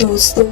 दोस्तों,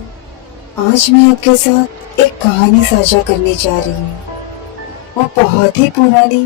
आज मैं आपके साथ एक कहानी साझा करने जा रही हूँ। वो बहुत ही पुरानी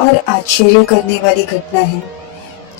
और आश्चर्य करने वाली घटना है।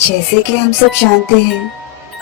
जैसे कि हम सब जानते हैं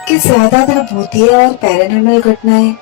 कि ज्यादातर भूतिया और पैरानॉर्मल घटनाएं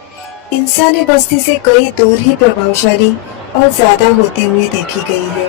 इंसानी बस्ती से कई दूर ही प्रभावशाली और ज्यादा होते हुए देखी गई है।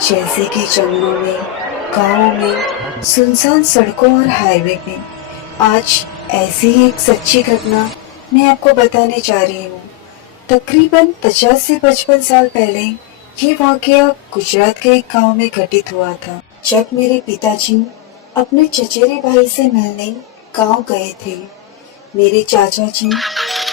जैसे कि जंगलों में, गाँवों में, सुनसान सड़कों और हाईवे पे। आज ऐसी ही एक सच्ची घटना मैं आपको बताने जा रही हूँ। तकरीबन 50 से 55 साल पहले ये वाकया गुजरात के एक गांव में घटित हुआ था, जब मेरे पिताजी अपने चचेरे भाई से मिलने गांव गए थे। मेरे चाचा जी,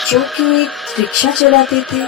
जो कि एक रिक्शा चलाते थे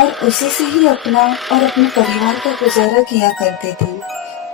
और उसी से ही अपना और अपने परिवार का गुजारा किया करते थे,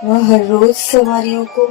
वह हर रोज सवारियों को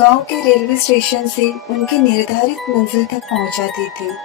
गांव के रेलवे स्टेशन से उनकी निर्धारित मंजिल तक पहुंचाते थे।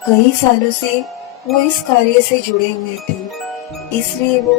कई सालों से वो इस कार्य से जुड़े हुए थे, इसलिए वो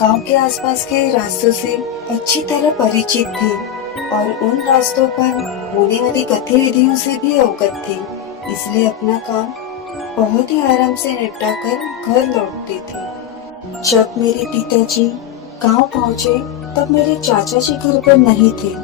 गांव के आसपास के रास्तों से अच्छी तरह परिचित थे और उन रास्तों पर होने वाली गतिविधियों से भी अवगत थे। इसलिए अपना काम बहुत ही आराम से निपटा कर घर लौटते थे। जब मेरे पिताजी गांव पहुंचे, तब मेरे चाचा जी घर पर नहीं थे।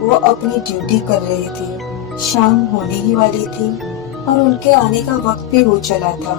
वो अपनी ड्यूटी कर रहे थे। शाम होने ही वाली थी और उनके आने का वक्त भी हो चला था।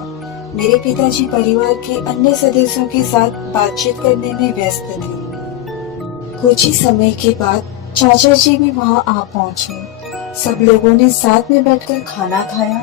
मेरे पिताजी परिवार के अन्य सदस्यों के साथ बातचीत करने में व्यस्त थे। कुछ ही समय के बाद चाचा जी भी वहां आ पहुंचे। सब लोगों ने साथ में बैठकर खाना खाया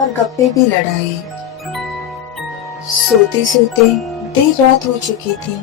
और गप्पे भी लड़ाए। सोते सोते देर रात हो चुकी थी,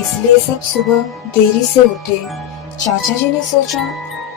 इसलिए सब सुबह देरी से उठे। चाचा जी ने सोचा,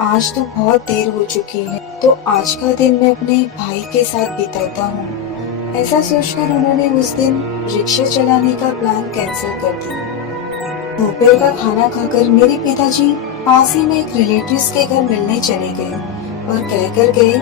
आज तो बहुत देर हो चुकी है, तो आज का दिन मैं अपने भाई के साथ बिताता हूँ। ऐसा सोचकर उन्होंने उस दिन रिक्शा चलाने का प्लान कैंसिल कर दिया। दोपहर का खाना खाकर मेरे पिताजी पास ही में एक रिलेटिव्स के घर मिलने चले गए और कहकर गए,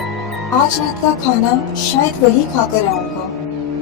आज रात का खाना शायद वही खाकर आऊंगा।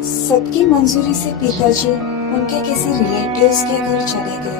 सबकी मंजूरी से पिताजी उनके किसी रिलेटिव्स के घर चले गए।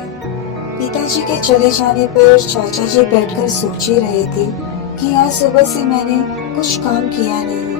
पिताजी के चले जाने पर चाचा जी बैठकर सोच ही रहे थे कि आज सुबह से मैंने कुछ काम किया नहीं,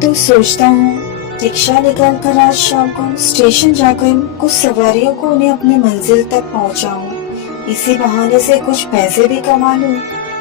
तो सोचता हूँ रिक्शा निकालकर आज शाम को स्टेशन जाकर कुछ सवारियों को उन्हें अपनी मंजिल तक पहुँचाऊँ। इसी बहाने से कुछ पैसे भी कमा लूँ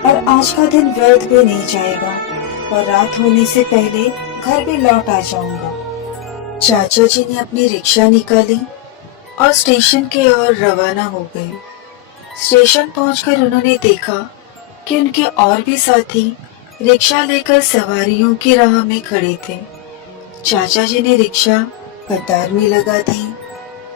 और आज का दिन व्यर्थ भी नहीं जाएगा और रात होने से पहले घर भी लौट आ जाऊंगा। चाचा जी ने अपनी रिक्शा निकाली और स्टेशन की ओर रवाना हो गए। स्टेशन पहुंचकर उन्होंने देखा कि उनके और भी साथी रिक्शा लेकर सवारियों की राह में खड़े थे। चाचा जी ने रिक्शा कतार में लगा दी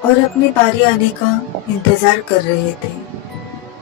और अपनी बारी आने का इंतजार कर रहे थे।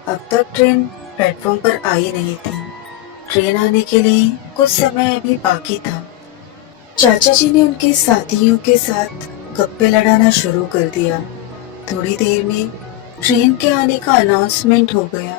अब तक ट्रेन प्लेटफॉर्म पर आई नहीं थी। ट्रेन आने के लिए कुछ समय अभी बाकी था। चाचा जी ने उनके साथियों के साथ गप्पे लड़ाना शुरू कर दिया। थोड़ी देर में ट्रेन के आने का अनाउंसमेंट हो गया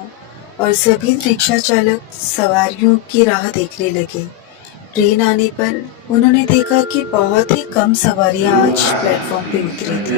और सभी रिक्शा चालक सवारियों की राह देखने लगे। ट्रेन आने पर उन्होंने देखा कि बहुत ही कम सवारियां आज प्लेटफॉर्म पे उतरी थी।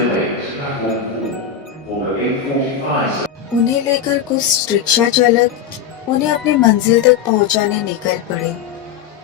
उन्हें लेकर कुछ रिक्शा चालक उन्हें अपनी मंजिल तक पहुंचाने निकल पड़े।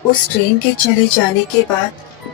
उस ट्रेन के चले जाने के बाद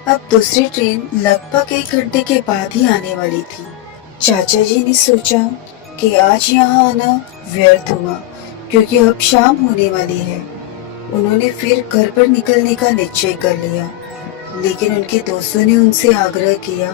अब दूसरी ट्रेन लगभग 1 घंटे के बाद ही आने वाली थी। चाचा जी ने सोचा कि आज यहाँ आना व्यर्थ हुआ, क्योंकि अब शाम होने वाली है। उन्होंने फिर घर पर निकलने का निश्चय कर लिया, लेकिन उनके दोस्तों ने उनसे आग्रह किया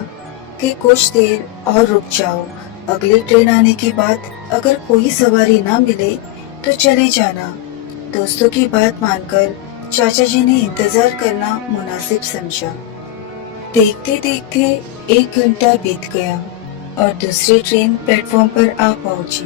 कि कुछ देर और रुक जाओ। अगली ट्रेन आने के बाद अगर कोई सवारी ना मिले तो चले जाना। दोस्तों की बात मानकर चाचा जी ने इंतजार करना मुनासिब समझा। देखते देखते 1 घंटा बीत गया और दूसरी ट्रेन प्लेटफॉर्म पर आ पहुंची।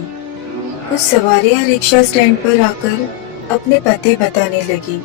कुछ सवारियां रिक्शा स्टैंड पर आकर अपने पते बताने लगी।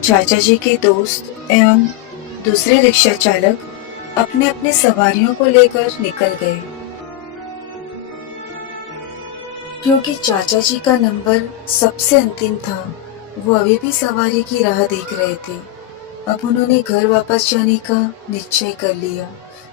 चाचा जी के दोस्त एवं दूसरे रिक्शा चालक अपने अपने सवारियों को लेकर निकल गए। क्योंकि चाचा जी का नंबर सबसे अंतिम था, वो अभी भी सवारी की राह देख रहे थे। अब उन्होंने घर वापस जाने का निश्चय कर लिया,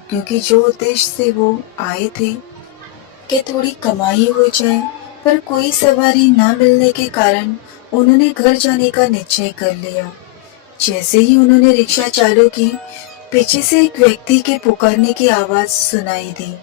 क्योंकि जो उद्देश्य से वो आए थे कि थोड़ी कमाई हो जाए, पर कोई सवारी ना मिलने के कारण उन्होंने घर जाने का निश्चय कर लिया। जैसे ही उन्होंने रिक्शा चालू की, पीछे से एक व्यक्ति के पुकारने की आवाज सुनाई दी।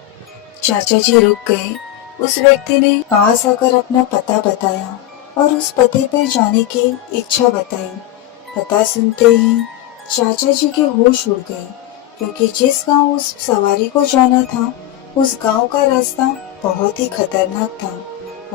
चाचा जी रुक गए। उस व्यक्ति ने पास आकर अपना पता बताया और उस पते पर जाने की इच्छा बताई। पता सुनते ही चाचा जी के होश उड़ गए, क्योंकि जिस गांव उस सवारी को जाना था उस गांव का रास्ता बहुत ही खतरनाक था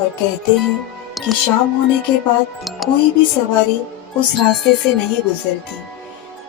और कहते हैं कि शाम होने के बाद कोई भी सवारी उस रास्ते से नहीं गुजरती।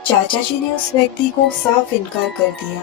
चाचा जी ने उस व्यक्ति को साफ इनकार कर दिया,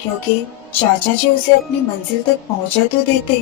क्योंकि चाचा जी उसे अपनी मंजिल तक पहुंचा तो देते,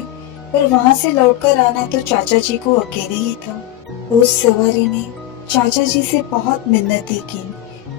पर वहां से लौटकर आना तो चाचा जी को अकेले ही था। उस सवारी ने चाचा जी से बहुत मिन्नतें की,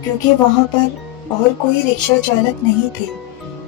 क्योंकि वहां पर और कोई रिक्शा चालक नहीं थे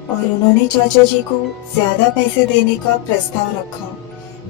और उन्होंने चाचा जी को ज्यादा पैसे देने का प्रस्ताव रखा,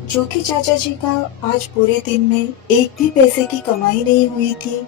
जो कि चाचा जी का आज पूरे दिन में एक भी पैसे की कमाई नहीं हुई थी।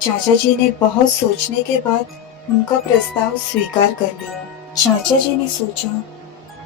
चाचा जी ने बहुत सोचने के बाद उनका प्रस्ताव स्वीकार कर लिया। चाचा जी ने सोचा,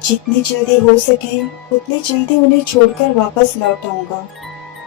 जितनी जल्दी हो सके उतनी जल्दी उन्हें छोड़कर वापस लौट आऊंगा,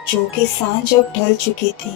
जो कि सांझ अब ढल चुकी थी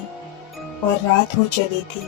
और रात हो चली थी।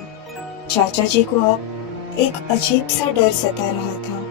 चाचा जी को अब एक अजीब सा डर सता रहा था,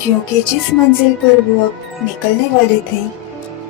क्योंकि जिस मंजिल पर वो अब निकलने वाले थे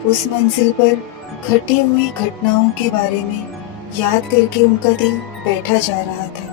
उस मंजिल पर घटी हुई घटनाओं के बारे में याद करके उनका दिल बैठा जा रहा था।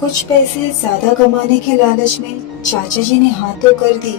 कुछ पैसे ज्यादा कमाने के लालच में चाचा जी ने हाँ तो कर दी,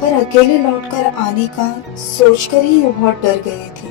पर अकेले लौटकर आने का सोचकर ही वो बहुत डर गए थे।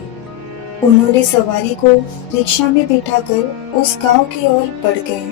उन्होंने सवारी को रिक्शा में बिठाकर उस गांव की ओर बढ़ गए।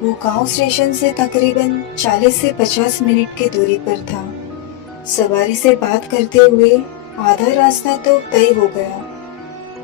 वो गांव स्टेशन से तकरीबन 40 से 50 मिनट की दूरी पर था। सवारी से बात करते हुए आधा रास्ता तो तय हो गया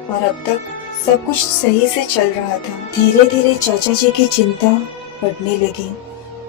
और अब तक सब कुछ सही से चल रहा था। धीरे धीरे चाचा जी की चिंता बढ़ने लगी,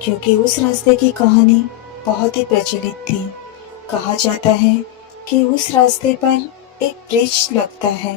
क्योंकि उस रास्ते की कहानी बहुत ही प्रचलित थी। कहा जाता है कि उस रास्ते पर एक ब्रिज लगता है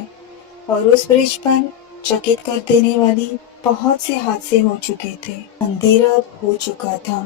और उस ब्रिज पर चकित कर देने वाली बहुत से हादसे हो चुके थे। अंधेरा अब हो चुका था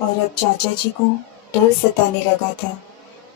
और अब चाचा जी को डर सताने लगा था।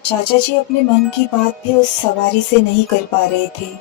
चाचा जी अपने मन की बात भी उस सवारी से नहीं कर पा रहे थे।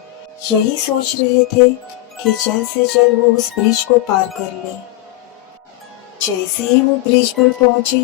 यही सोच रहे थे कि जल्द से जल्द वो उस ब्रिज को पार कर ले। जैसे ही वो ब्रिज पर पहुंचे,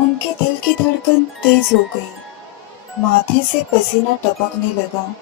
उनके दिल की धड़कन तेज हो गई। माथे से पसीना टपकने लगा,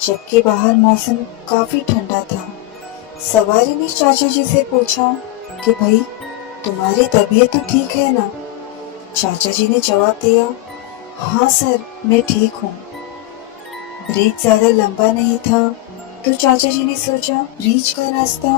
जबकि बाहर मौसम काफी ठंडा था। सवारी ने चाचा जी से पूछा कि भाई, तुम्हारी तबीयत तो ठीक है ना? चाचा जी ने जवाब दिया, हाँ सर, मैं ठीक हूँ। ब्रिज ज्यादा लंबा नहीं था, तो चाचा जी ने सोचा ब्रिज का रास्ता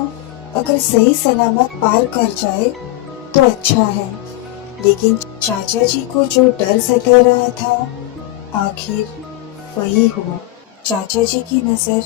अगर सही सलामत पार कर जाए तो अच्छा है। लेकिन चाचा जी को जो डर सता रहा था, आखिर वही हुआ। चाचा जी की नजर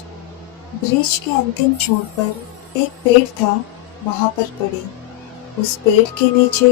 ब्रिज के अंतिम छोर पर एक पेड़ था, वहां पर पड़ी। उस पेड़ के नीचे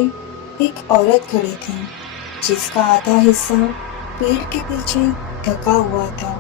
एक औरत खड़ी थी, जिसका आधा हिस्सा पेड़ के पीछे ढका हुआ था,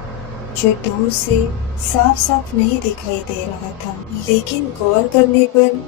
जो दूर से साफ साफ नहीं दिखाई दे रहा था। लेकिन गौर करने पर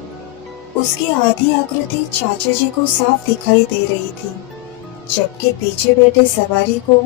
उसकी आधी आकृति चाचा जी को साफ दिखाई दे रही थी, जबकि पीछे बैठे सवारी को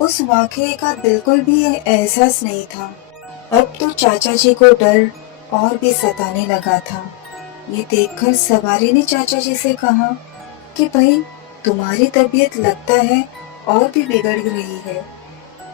उस वाकये का बिल्कुल भी एहसास नहीं था। अब तो चाचा जी को डर और भी सताने लगा था। ये देखकर सवारी ने चाचा जी से कहा कि भाई, तुम्हारी तबीयत लगता है और भी बिगड़ रही है।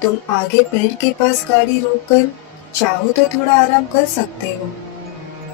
तुम आगे पेड़ के पास गाड़ी रोककर चाहो तो थोड़ा आराम कर सकते हो।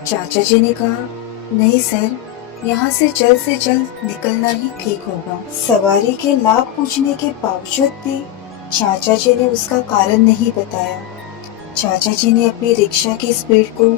चाचा जी ने कहा, नहीं सर, यहाँ से जल्द निकलना ही ठीक होगा। सवारी के लाभ पूछने के बावजूद भी चाचा जी ने उसका कारण नहीं बताया। चाचा जी ने अपनी रिक्शा की स्पीड को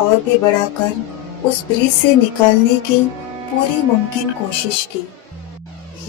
और भी बढ़ाकर उस ब्रिज से निकालने की पूरी मुमकिन कोशिश की,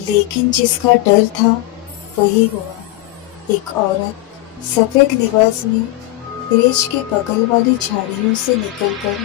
लेकिन जिसका डर था वही हुआ। एक औरत सफेद लिबास में ब्रिज के बगल वाली झाड़ियों से निकलकर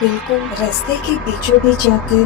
बिल्कुल रास्ते के बीचों बीच जाकर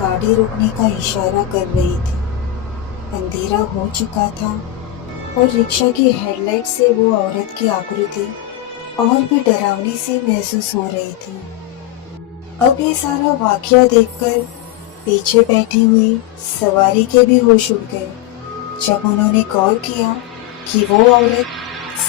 गाड़ी रोकने का इशारा कर रही थी। अंधेरा हो चुका था और रिक्शा की हेडलाइट से वो औरत की आकृति और भी डरावनी सी महसूस हो रही थी। अब ये सारा वाकया देखकर पीछे बैठी हुई सवारी के भी होश उड़ गए, जब उन्होंने गौर किया कि वो औरत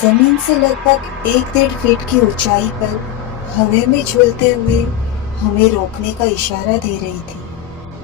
जमीन से लगभग 1-1.5 फीट की ऊंचाई पर हवा में झूलते हुए हमें रोकने का इशारा दे रही थी।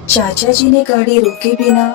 चाचा जी ने गाड़ी रोके बिना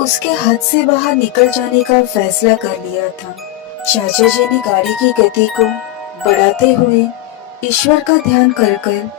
उसके हद से बाहर निकल जाने का फैसला कर लिया था। चाचा जी ने गाड़ी की गति को बढ़ाते हुए ईश्वर का ध्यान कर कर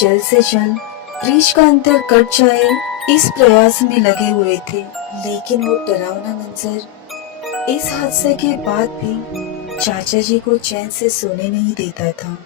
जल्द से जल्द ब्रिज का अंतर कट जाए इस प्रयास में लगे हुए थे। लेकिन वो डरावना मंजर इस हादसे के बाद भी चाचा जी को चैन से सोने नहीं देता था।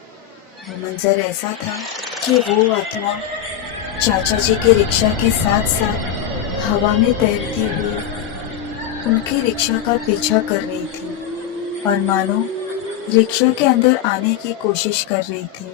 वो मंजर ऐसा था कि वो आत्मा चाचा जी के रिक्शा के साथ साथ हवा में तैरती हुई उनकी रिक्शा का पीछा कर रही थी और मानो रिक्शा के अंदर आने की कोशिश कर रही थी।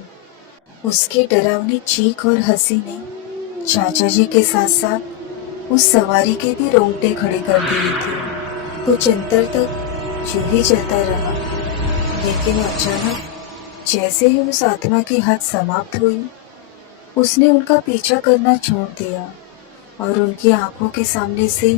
उसकी डरावनी चीख और हंसी ने चाचा जी के साथ साथ उस सवारी के भी रोंगटे खड़े कर दिए थे। कुछ अंतर तक यूं ही चलता रहा, लेकिन अचानक जैसे ही उस आत्मा की हद समाप्त हुई, उसने उनका पीछा करना छोड़ दिया और उनकी आंखों के सामने से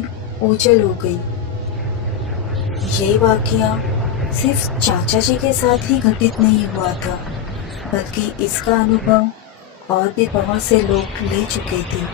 ओझल हो गई। ये वाकया सिर्फ चाचा जी के साथ ही घटित नहीं हुआ था, बल्कि इसका अनुभव और भी बहुत से लोग ले चुके थे।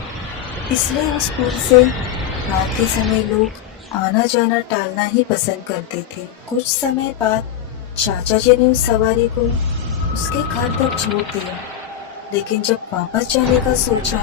इसलिए उस पुल से रात के समय लोग आना जाना टालना ही पसंद करते थे। कुछ समय बाद चाचा जी ने उस सवारी को उसके घर तक छोड़ दिया, लेकिन जब वापस जाने का सोचा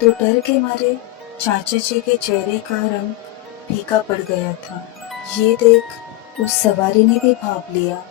तो डर के मारे चाचा जी के चेहरे का रंग फीका पड़ गया था। ये देख उस सवारी ने भी भाप लिया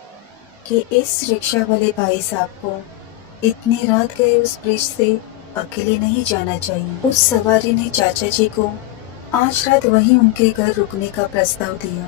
कि इस रिक्शा वाले भाई साहब को इतनी रात गए उस ब्रिज से अकेले नहीं जाना चाहिए। उस सवारी ने चाचा जी को आज रात वहीं उनके घर रुकने का प्रस्ताव दिया।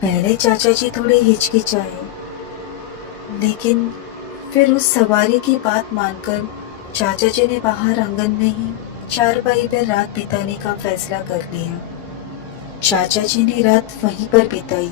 पहले चाचा जी थोड़े हिचकिचाए, लेकिन फिर उस सवारी की बात मानकर चाचा जी ने बाहर आंगन में ही चारपाई पर रात बिताने का फैसला कर लिया। चाचा जी ने रात वहीं पर बिताई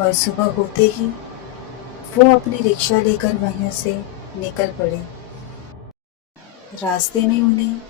और सुबह होते ही वो अपनी रिक्शा लेकर वहीं से निकल पड़े। रास्ते में उन्हें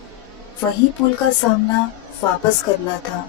वही पुल का सामना वापस करना था।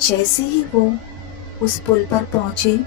जैसे ही वो उस पुल पर पहुंचे,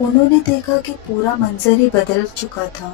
उन्होंने देखा कि पूरा मंजर ही बदल चुका था।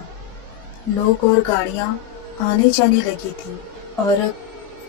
लोग और गाड़ियां आने जाने लगी थी और अब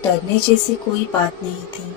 डरने जैसी कोई बात नहीं थी।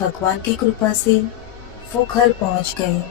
भगवान की कृपा से वो घर पहुंच गए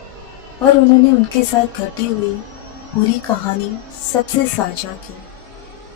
और उन्होंने उनके साथ घटी हुई पूरी कहानी सबसे साझा की।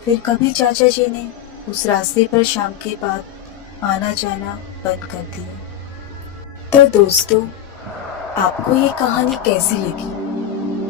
फिर कभी चाचा जी ने उस रास्ते पर शाम के बाद आना जाना बंद कर दिया। तो दोस्तों, आपको ये कहानी कैसी लगी,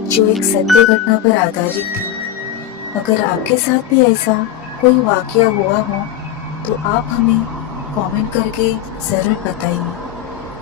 जो एक सत्य घटना पर आधारित थी? अगर आपके साथ भी ऐसा कोई वाकया हुआ हो तो आप हमें कमेंट करके ज़रूर बताइए।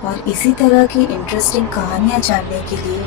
और इसी तरह की इंटरेस्टिंग कहानियाँ जानने के लिए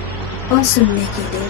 और सुनने के लिए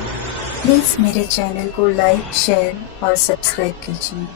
प्लीज़ मेरे चैनल को लाइक, शेयर और सब्सक्राइब कीजिए।